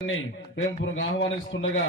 ప్రేమపూర్వకంగా ఆహ్వానిస్తుండగా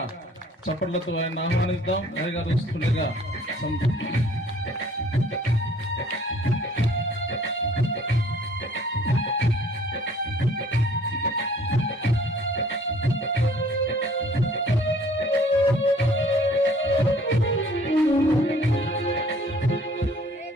చప్పట్లతో ఆయన ఆహ్వానిద్దాం. అయ్యగారు వస్తుండగా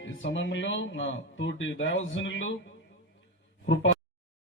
ఈ సమయంలో నా తోటి దేవజనులు కృపా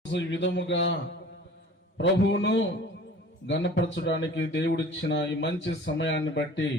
ఈ విధముగా ప్రభువును గణపరచడానికి దేవుడిచ్చిన ఈ మంచి సమయాన్ని బట్టి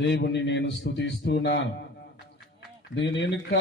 దేవుని నేను స్తుతిస్తున్నాను. దీని వెనుక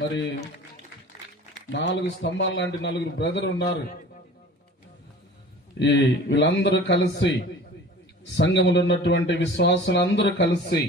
మరి 4 స్తంభాలు లాంటి 4 బ్రదర్ ఉన్నారు. ఈ వీళ్ళందరూ కలిసి సంఘములో ఉన్నటువంటి విశ్వాసులందరూ కలిసి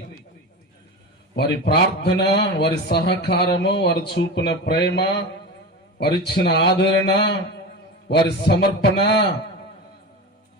వారి ప్రార్థన, వారి సహకారము, వారు చూపిన ప్రేమ, వారిచ్చిన ఆదరణ, వారి సమర్పణ,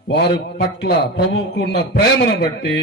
వారి పట్ల ప్రభువుకున్న ప్రేమను బట్టి,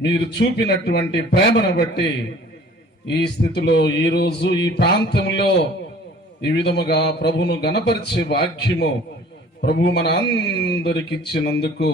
మీరు చూపినటువంటి ప్రేమను బట్టి ఈ స్థితిలో ఈరోజు ఈ ప్రాంతంలో ఈ విధముగా ప్రభువును గణపరిచే వాక్యము ప్రభు మన అందరికి ఇచ్చినందుకు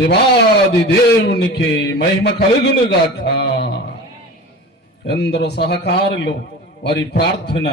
దేవాది దేవునికి మహిమ కలుగునుగాక. ఎందరో సహకారులు, వారి ప్రార్థన,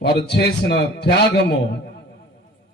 వారు చేసిన త్యాగము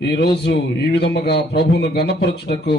ఈరోజు ఈ విధముగా ప్రభువును గణపరచుటకు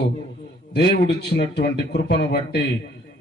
దేవుడిచ్చినటువంటి కృపను బట్టి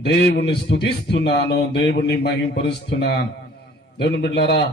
దేవుని స్తుతిస్తున్నాను, దేవుని మహింపరుస్తున్నాను. దేవుని బిడ్డలారా,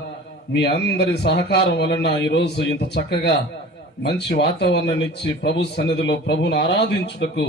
మీ అందరి సహకారం వలన ఈరోజు ఇంత చక్కగా మంచి వాతావరణాన్ని ఇచ్చి ప్రభు సన్నిధిలో ప్రభువును ఆరాధించుటకు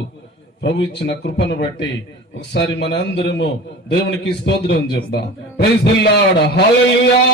ప్రభు ఇచ్చిన కృపను బట్టి ఒకసారి మన అందరము దేవునికి స్తోత్రం చెప్దాం. ప్రైజ్ ది లార్డ్, హల్లెలూయా.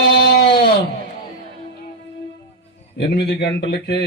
8 గంటలకే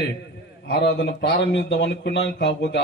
ఆరాధన ప్రారంభిద్దాం అనుకున్నాం. కాకపోతే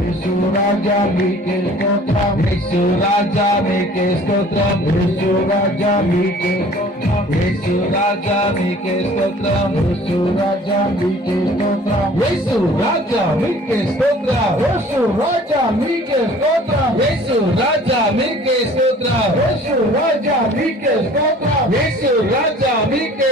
యేసు రాజా మీకే స్తోత్రం, యేసు రాజా మీకే స్తోత్రం, యేసు రాజా మీకే స్తోత్రం, యేసు రాజా మీకే స్తోత్రం, యేసు రాజా మీకే స్తోత్రం, యేసు రాజా మీకే స్తోత్రం, యేసు రాజా మీకే స్తోత్రం, యేసు రాజా మీకే స్తోత్రం, యేసు రాజా మీకే స్తోత్రం, యేసు రాజా మీకే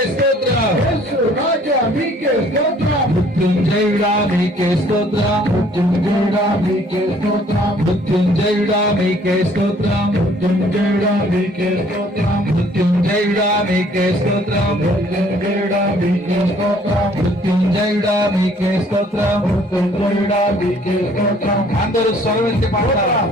స్తోత్రం, యేసు రాజా మీకే స్తోత్రం, మృత్యుంజయుడా మీకే స్తోత్రం, మృత్యుంజయుడా మీకే స్తోత్రం, మృత్యుంజయుడా మీకే స్తోత్రం, మృత్యుంజయుడా మీకే స్తోత్రం, మృత్యుంజయుడా మీకే స్తోత్రం, మృత్యుంజయుడా మీకే స్తోత్రం, మృత్యుంజయుడా మీకే స్తోత్రం, మృత్యుంజయుడా మీకే స్తోత్రం. అందరూ స్వరమెత్తి పాడతాం.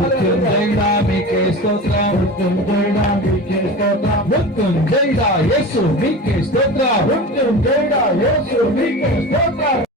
మృత్యుంజయుడా మీకే స్తోత్రం, మృత్యుంజయుడా మీకే స్తోత్రం, మృత్యుంజయుడా యేసు మీకే స్తోత్రం, మృత్యుంజయుడా యేసు మీకే స్తోత్రం.